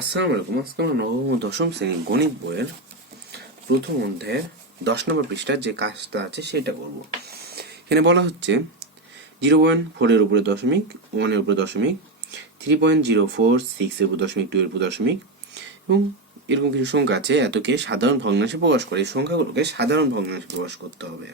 আসসালামু আলাইকুম। আজকে আমরা নবম ও দশম শ্রেণী গণিত বইয়ের প্রথম অধ্যায়ের 10 নম্বর পৃষ্ঠার যে কাজটা আছে সেটা করব। এখানে বলা হচ্ছে 0.4 এর উপরে দশমিক, 1 এর উপরে দশমিক, 3.046 এর উপর দশমিক, 2 এর উপর দশমিক এবং এরকম কিছু সংখ্যা আছে। এতকে সাধারণ ভগ্নাংশে প্রকাশ করে এই সংখ্যাগুলোকে সাধারণ ভগ্নাংশে প্রকাশ করতে হবে।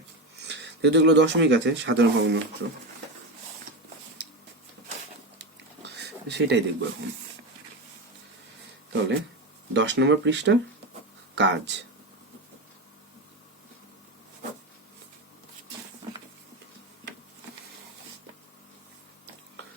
যেহেতু এগুলো দশমিক আছে, সাধারণ ভগ্নাংশ সেটাই দেখবো এখন। তাহলে 10 নম্বর পৃষ্ঠার কাজ।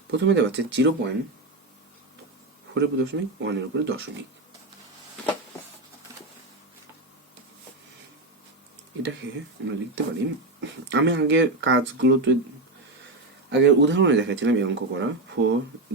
প্রথমে দেওয়া আছে 0.4 এর উপর দশমিক, 1 এর উপরে দশমিক। এটাকে আমরা লিখতে পারি, আমি আগের কাজগুলোতে আগের উদাহরণে দেখাচ্ছিলাম এই অঙ্ক করা।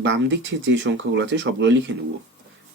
বাম দিক থেকে যে সংখ্যাগুলো আছে সবগুলো লিখে নেব,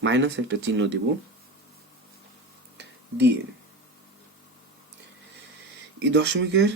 মাইনাস একটা চিহ্ন দিব, দিয়ে এই দশমিকের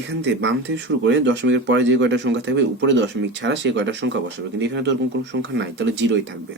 এখান থেকে বাম থেকে শুরু করে দশমিকের পরে যে কয়টা সংখ্যা থাকবে উপরে দশমিক ছাড়া সেই কয়টা সংখ্যা বসাবে, কিন্তু এখানে তো এরকম কোনো সংখ্যা নাই, তাহলে জিরোই থাকবে।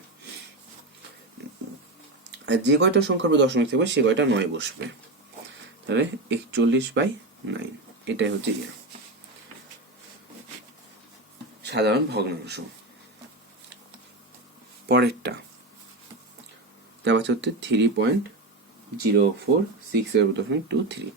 আর যে কয়টা সংখ্যার উপরে দশমিক থাকবে সে কয়টা 9 বসবে, তাহলে 41/9। এটাই হচ্ছে সাধারণ ভগ্নাংশ। পরেরটা দেওয়া হচ্ছে 3.046 এর উপর দশমিক 23।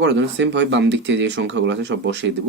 করার জন্য সেম ভাবে বাম দিক থেকে যে সংখ্যাগুলো আছে সব বসিয়ে দেব।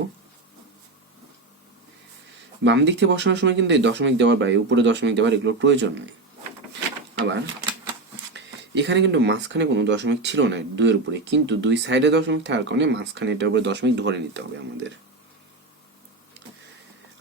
বাম দিক থেকে বসানোর সময় কিন্তু এই দশমিক দেওয়ার বা উপরে দশমিক দেওয়ার এগুলোর প্রয়োজন নেই। আবার এখানে কিন্তু মাঝখানে কোনো দশমিক ছিল না 2 এর উপরে, কিন্তু দুই সাইডে দশমিক থাকার কারণে মাঝখানে এটার উপরে দশমিক ধরে নিতে হবে আমাদের।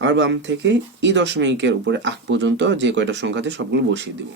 আবার বাম থেকে এই দশমিকের উপরে আগ পর্যন্ত যে কয়টা সংখ্যাতে সবগুলো বসিয়ে দেব।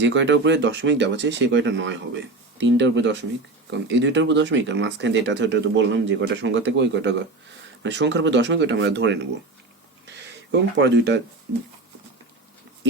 যে কয়টার উপরে দশমিক দেওয়া আছে সেই কয়টা 9 হবে। 3টার উপরে দশমিক, কারণ এই 2টার উপর দশমিক, আর মাঝখানে যেটা আছে ওটা তো বললাম যে কয়টা সংখ্যা থেকে ওই কয়টা মানে সংখ্যার উপর দশমিক ওইটা আমরা ধরে নেব। এবং পরে দুইটা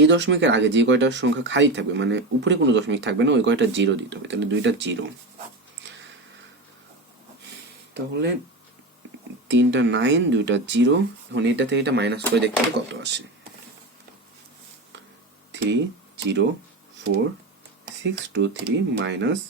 এই দশমিকের আগে যে কয়টা সংখ্যা খালি থাকবে, মানে উপরে কোনো দশমিক থাকবে না, ওই কয়টা জিরো দিতে হবে, তাহলে 2টা জিরো। তাহলে 3টা 9, 2টা জিরো। এখন এটা থেকে এটা মাইনাস করে দেখতে হবে কত আসে। 304,623 মাইনাস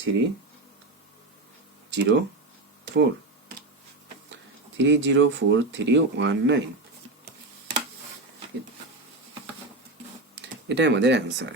304, 304,319। এটাই আমাদের অ্যান্সার।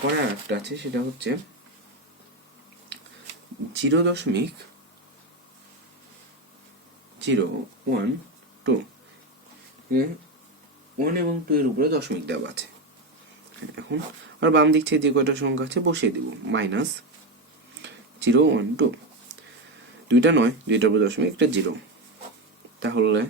পরে আর একটা আছে, সেটা হচ্ছে 0.012। 1 এবং 2 এর উপরে দশমিক দেওয়া আছে। এখন আর বাম দিক থেকে যে কয়টা সংখ্যা আছে বসিয়ে দিব, মাইনাস 0.12। 2টা 9, 2টার উপরে দশমিক, একটা জিরো। তাহলে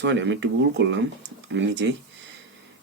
সরি, আমি একটু ভুল করলাম, আমি নিজেই।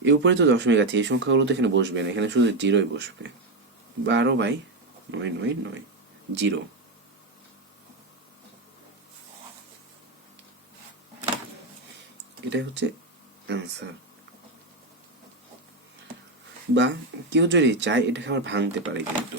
এর উপরে তো দশমিক আছে, এই সংখ্যাগুলো তো এখানে বসবে না, এখানে শুধু জিরোই বসবে। 12/999 জিরো। এটাই হচ্ছে অ্যান্সার। বা কেউ যদি চায় এটাকে আবার ভাঙতে পারে, কিন্তু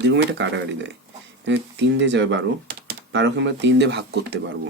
যেরকম এটা কাটাকাটি দেয়, এখানে 3 দিয়ে যাবে 12কে আমরা 3 দিয়ে ভাগ করতে পারবো।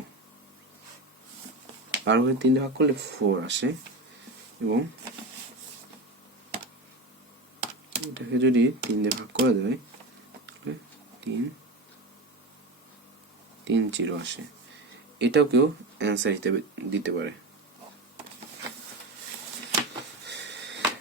12কে 3 দিয়ে ভাগ করলে 4 আসে, এবং এটাকে যদি 3 দিয়ে ভাগ করা যায় তাহলে 3 আসে। এটাও কেউ অ্যান্সার হিসেবে দিতে পারে।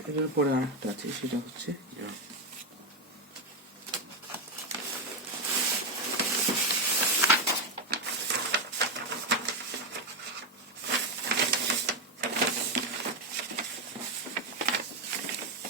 এটার পরে আরেকটা আছে, সেটা হচ্ছে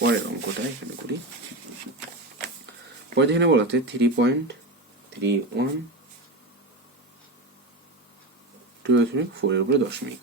পরের অঙ্কটা এখানে করি। পরে এখানে বলা হচ্ছে 3.31 2.4 এর উপরে দশমিক।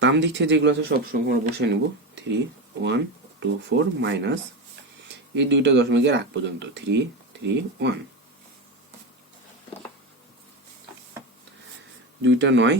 বাম দিক থেকে যেগুলো আছে সব সংখ্যা আমরা বসে নেব। 3124 মাইনাস এই 2টা দশমিকের আগ পর্যন্ত 331, 2টা 9,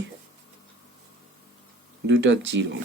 2টা জিরো।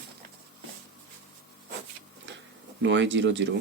900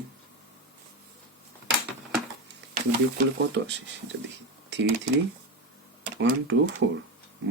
বিয়োগ করলে কত আসে সেটা দেখি। 33124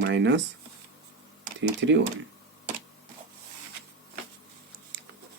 মাইনাস 331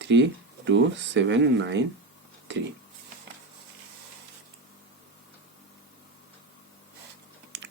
32793।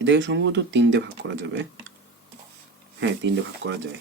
এটাকে সম্ভবত 3 দিয়ে ভাগ করা যাবে। হ্যাঁ, 3 দিয়ে ভাগ করা যায়।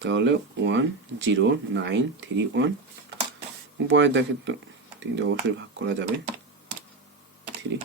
তাহলে 10931 পরে দেখে তো 3 দিয়ে অবশ্যই ভাগ করা যাবে। 3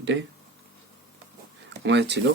এটাই আমাদের ছিল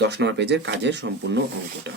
10 নম্বর পেজের কাজের সম্পূর্ণ অঙ্কটা।